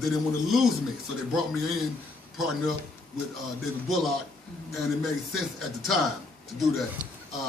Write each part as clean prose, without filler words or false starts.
but they didn't want to lose me, so they brought me in, partnered up with David Bullock, and it made sense at the time to do that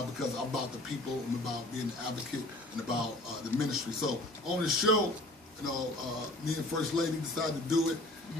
because I'm about the people, I'm about being an advocate, and about the ministry. So on the show, you know, me and First Lady decided to do it,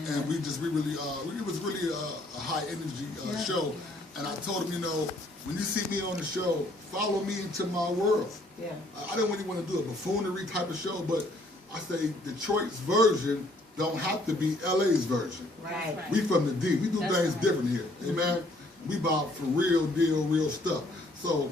and we really, it was really a high energy show. And I told him, you know, when you see me on the show, follow me into my world. Yeah. I didn't really want to do a buffoonery type of show, but I say Detroit's version don't have to be LA's version. Right. We from the D. We do things different here. Amen. We about for real deal, real stuff. So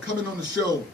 coming on the show,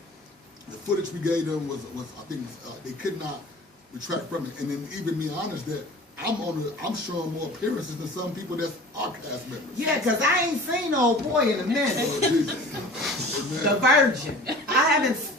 the footage we gave them was I think they could not retract from it. And then even be honest that I'm showing more appearances than some people that's our cast members. Yeah, because I ain't seen no old boy in a minute. Oh, Jesus. The virgin. I haven't,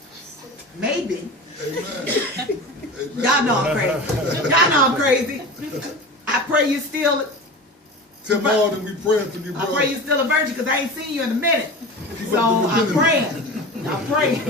maybe. Amen. Amen. Y'all know I'm crazy. Y'all know I'm crazy. I pray you still. Tell more than we praying for you, bro. I pray you still a virgin because I ain't seen you in a minute. So I'm praying. I'm praying.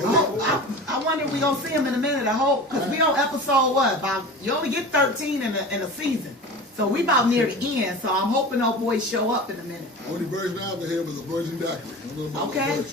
I wonder if we're going to see him in a minute. I hope. Because we on episode what? You only get 13 in a season. So we about near the end. So I'm hoping old boys show up in a minute. Only version I ever had was a virgin daiquiri. Okay.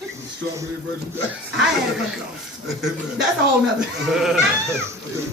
Strawberry virgin daiquiri. I had it. That's a whole nother.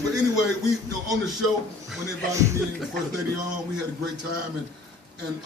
But anyway, we on the show, when they invited me and First Lady on, we had a great time. And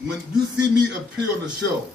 when you see me appear on the show,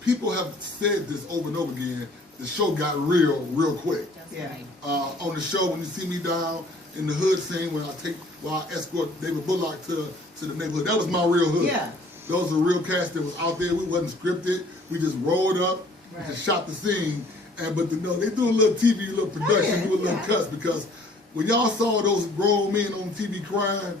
people have said this over and over again. The show got real quick. Yeah. On the show, when you see me down in the hood scene, when I escort David Bullock to the neighborhood, that was my real hood. Yeah. Those are real cast that was out there. We wasn't scripted. We just rolled up, and shot the scene. But they do a little TV, a little production, do a little cuts because when y'all saw those grown men on TV crying,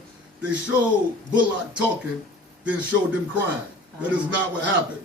they showed Bullock talking, then showed them crying. That is not what happened.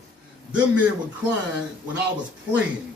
Them men were crying when I was praying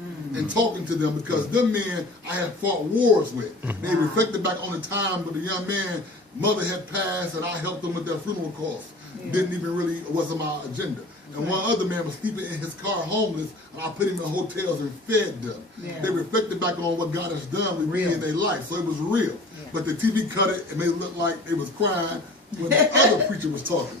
and talking to them because them men I had fought wars with. They reflected back on the time when the young man, mother had passed and I helped them with their funeral costs. Didn't even really, it wasn't my agenda. And one other man was sleeping in his car homeless and I put him in hotels and fed them. They reflected back on what God has done with me in their life. So it was real. But the TV cut it and made it look like they was crying when the other preacher was talking.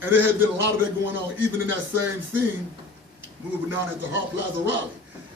And there had been a lot of that going on, even in that same scene, moving down at the Hart Plaza Raleigh.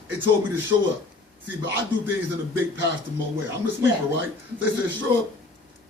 They told me to show up. See, but I do things in a big Pastor Mo way. I'm the sweeper, right? They said, show up,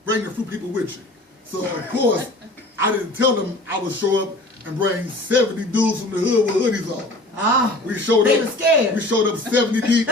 bring a few people with you. So, of course, I didn't tell them I would show up and bring 70 dudes from the hood with hoodies on. We showed up. Were scared. We showed up 70 deep.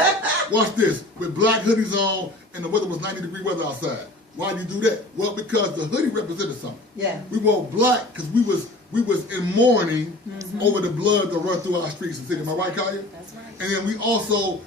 Watch this, with black hoodies on, and the weather was 90-degree weather outside. Why do you do that? Well, because the hoodie represented something. Yeah. We wore black because we was in mourning over the blood that run through our streets and city. Am I right, Kaya? That's right. And then we also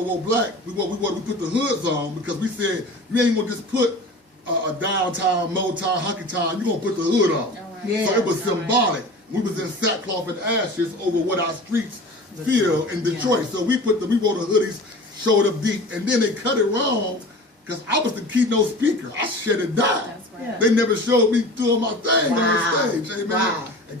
wore black. We put the hoods on because we said you ain't gonna just put a downtown, Motown, hunky town. You gonna put the hood on. Right. Yeah. So it was symbolic. We was in sackcloth and ashes over what our streets feel in Detroit. So we wore the hoodies, showed up deep, and then they cut it wrong. Because I was the keynote speaker. I shut it down. That's right. They never showed me doing my thing on the stage. Amen. Wow. And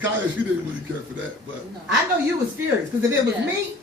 Kaya, she didn't really care for that. But I know you was furious. Because if it was me,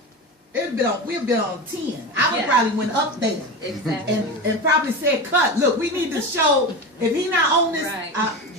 we'd been on 10. I would probably went up there. Exactly. And probably said, cut. Look, we need to show, if he not on this,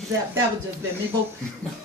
that would just been me. But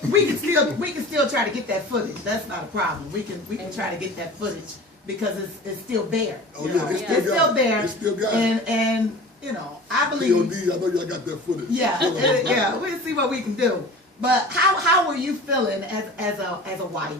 we can still try to get that footage. That's not a problem. We can try to get that footage. Because it's still there. Oh, yeah, it's still there. It's still got it. And you know, I believe. POD, I know y'all got that footage. Yeah, we'll see what we can do. But how were you feeling as a wife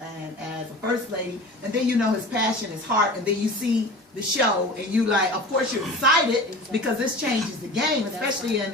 and as a first lady? And then you know his passion, his heart, and then you see the show, and you like, of course, you're excited because this changes the game, especially in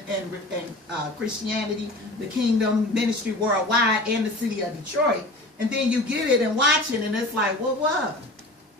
Christianity, the kingdom, ministry worldwide, and the city of Detroit. And then you get it and watch it, and it's like, well, what?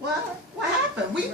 What happened? We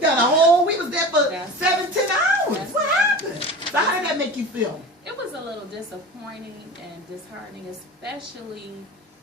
done we was there for 7-10 hours. What happened? So how did that make you feel? It was a little disappointing and disheartening, especially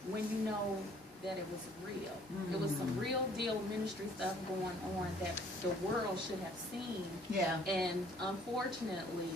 when you know that it was real. It was some real deal ministry stuff going on that the world should have seen. Yeah. And unfortunately,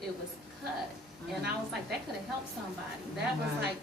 it was cut. And I was like, that could have helped somebody. That was like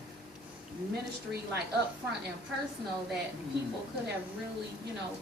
ministry, like up front and personal, that people could have really,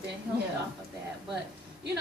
been helped off of that. But you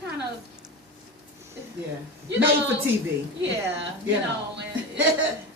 kind of Yeah. You Made know, for TV. Yeah, you know, and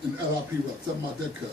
and LIP rally. Tell me about that cut.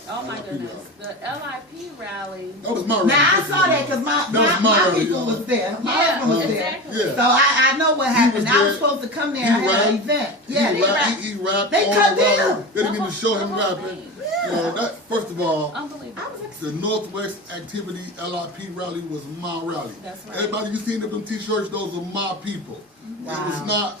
oh my goodness, the LIP rally. That was my rally. Now I saw that because my people was there. My husband was there. Exactly. So I know what happened. I was supposed to come there and have an event. Yeah, he rapped. They cut down. They didn't even show him rapping. You know, that, first of all, Unbelievable. the Northwest Activity LIP rally was my rally. That's right. Everybody you seen them t-shirts, those are my people. Wow. It was not,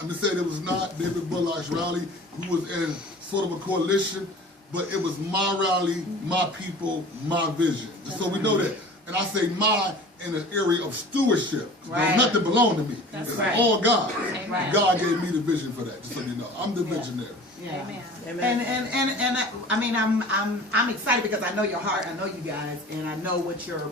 I'm just saying it was not David Bullock's rally, who was in sort of a coalition, but it was my rally, my people, my vision. Just so we know that. And I say my in an area of stewardship. Right. Nothing belonged to me. That's it's right. all God. Amen. God gave me the vision for that, just so you know. I'm the visionary. Yeah. Amen. And I mean I'm excited because I know your heart, I know you guys, and I know what your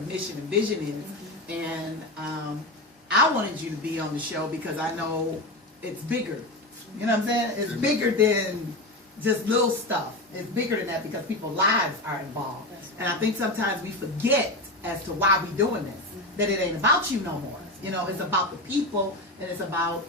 mission and vision is. And I wanted you to be on the show because I know it's bigger. You know what I'm saying? It's bigger than just little stuff. It's bigger than that because people's lives are involved. And I think sometimes we forget as to why we doing this, that it ain't about you no more. You know, it's about the people, and it's about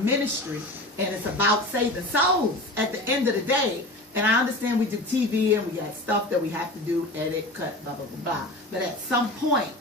ministry, and it's about saving souls at the end of the day. And I understand we do TV and we got stuff that we have to do, edit, cut, blah, blah, blah, blah. But at some point,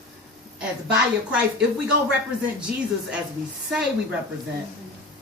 as the body of Christ, if we gonna represent Jesus as we say we represent,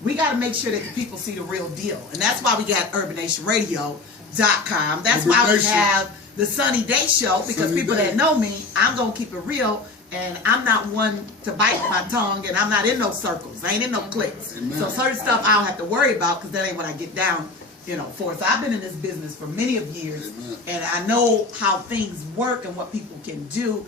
we got to make sure that the people see the real deal. And that's why we got UrbanationRadio.com. That's why we have the Sonnie Day Show, because people that know me, I'm going to keep it real, and I'm not one to bite my tongue, and I'm not in those circles. I ain't in no cliques. Amen. So certain stuff I don't have to worry about because that ain't what I get down, you know, for. So I've been in this business for many of years, and I know how things work and what people can do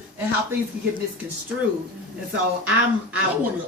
and how things can get misconstrued. And so I want to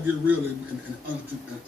get real and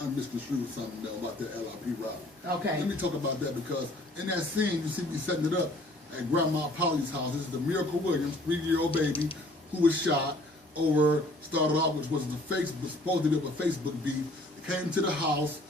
unmisconstrue something though about that LIP rally. Okay. Let me talk about that because in that scene you see me setting it up at Grandma Polly's house. This is the Miracle Williams, 3-year-old baby who was shot over, started off, which was supposed to be a Facebook beef. They came to the house.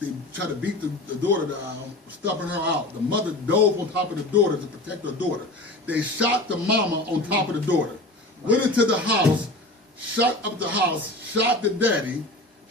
They tried to beat the daughter down, stomping her out. The mother dove on top of the daughter to protect her daughter. They shot the mama on top of the daughter. Went into the house, shot up the house, shot the daddy,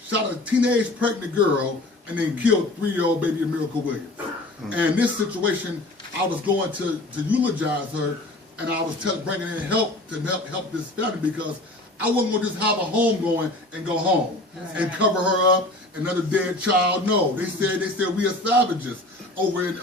shot a teenage pregnant girl, and then killed 3-year-old baby Miracle Williams. And this situation, I was going to eulogize her, and I was bringing in help to help this family because I wasn't going to just have a home going and go home and cover her up, another dead child. No, they said we are savages over in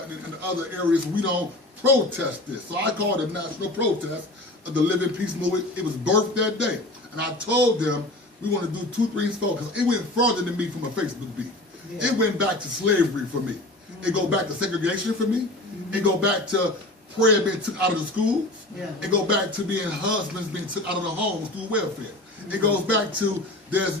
other areas. We don't protest this. So I called it a national protest of the Living Peace Movement. It was birthed that day. And I told them we want to do 2, 3, 4 because it went further than me from a Facebook beef. Yeah. It went back to slavery for me. It go back to segregation for me. It go back to prayer being took out of the schools. Yeah. It go back to being husbands being took out of the homes through welfare. It goes back to there's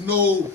no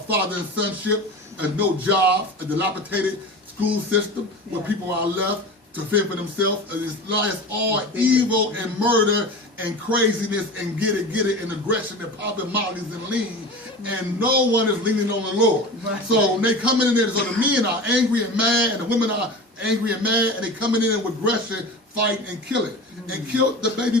father and sonship, and no jobs, a dilapidated school system where people are left to fend for themselves. It's all evil and murder and craziness and get it and aggression and popping mollies and lean, and no one is leaning on the Lord. Right. So when they come in there, so the men are angry and mad, and the women are angry and mad, and they coming in with aggression, fight and kill it, and kill the baby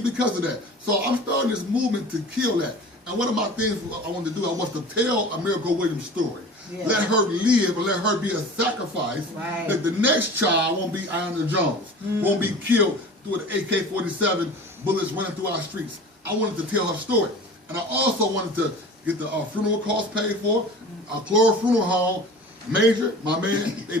because of that. So I'm starting this movement to kill that. And one of my things I want to do, I want to tell a Miracle Williams story. Yeah. Let her live and let her be a sacrifice that the next child won't be Iona Jones, won't be killed through an AK-47 bullets running through our streets. I wanted to tell her story. And I also wanted to get the funeral costs paid for. Clara Funeral Home, Major, my man, they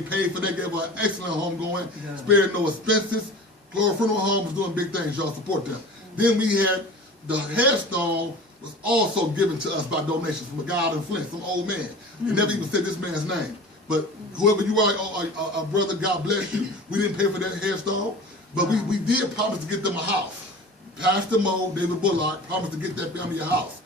paid for that, gave her an excellent home going, spared no expenses. Clara Funeral Home was doing big things, y'all support them. Then we had the headstone was also given to us by donations from a guy out in Flint, some old man. They never even said this man's name. But whoever you are, brother, God bless you. We didn't pay for that headstone, but we did promise to get them a house. Pastor Mo, David Bullock, promised to get that family a house.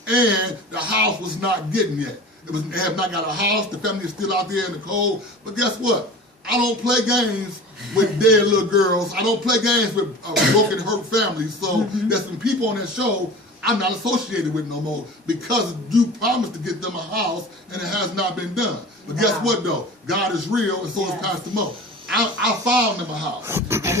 And the house was not getting yet. They have not got a house. The family is still out there in the cold. But guess what? I don't play games with dead little girls. I don't play games with broken, hurt families. So there's some people on that show I'm not associated with no more because you promised to get them a house and it has not been done. But guess what though? God is real and so is Pastor Mo. I found them a house. I'm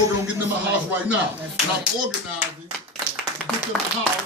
working on getting them a house right now. And I'm organizing to get them a house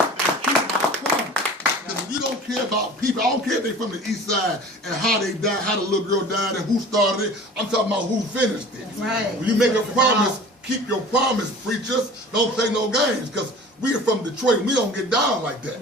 and keep my promise. Because if you don't care about people. I don't care if they from the east side and how they died, how the little girl died, and who started it. I'm talking about who finished it. Right. When you make a promise, keep your promise, preachers. Don't play no games, because we are from Detroit and we don't get down like that.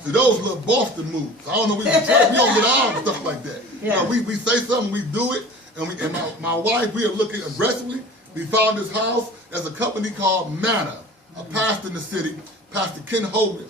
See, those little Boston moves. I don't know, we Detroit, we don't get down and stuff like that. Yeah. We say something, we do it, and my wife, we are looking aggressively. We found this house. There's a company called Manna, a pastor in the city, Pastor Ken Hogan,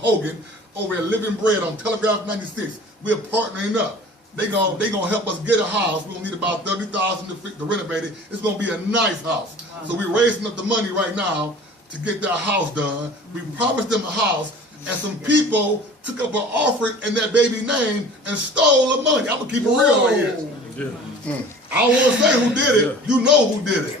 over at Living Bread on Telegraph 96. We're partnering up. They gonna help us get a house. We're gonna need about $30,000 to renovate it. It's gonna be a nice house. Wow. So we're raising up the money right now to get that house done. We promised them a house, and some people took up an offering in that baby name and stole the money. I'm gonna keep it real right here. Yeah. I don't want to say who did it. You know who did it.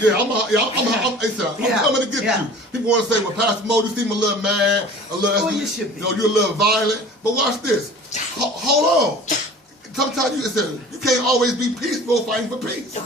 Yeah, I'm coming to get you. People want to say, well, Pastor Mo, you seem a little mad, a little, you should be. You're a little violent. But watch this. Hold on. Sometimes you can't always be peaceful fighting for peace.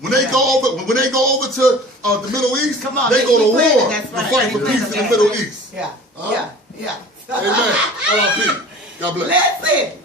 When they go over to the Middle East, they go to war to fight for peace in the Middle East. Yeah. Amen. R.I.P. God bless. That's it.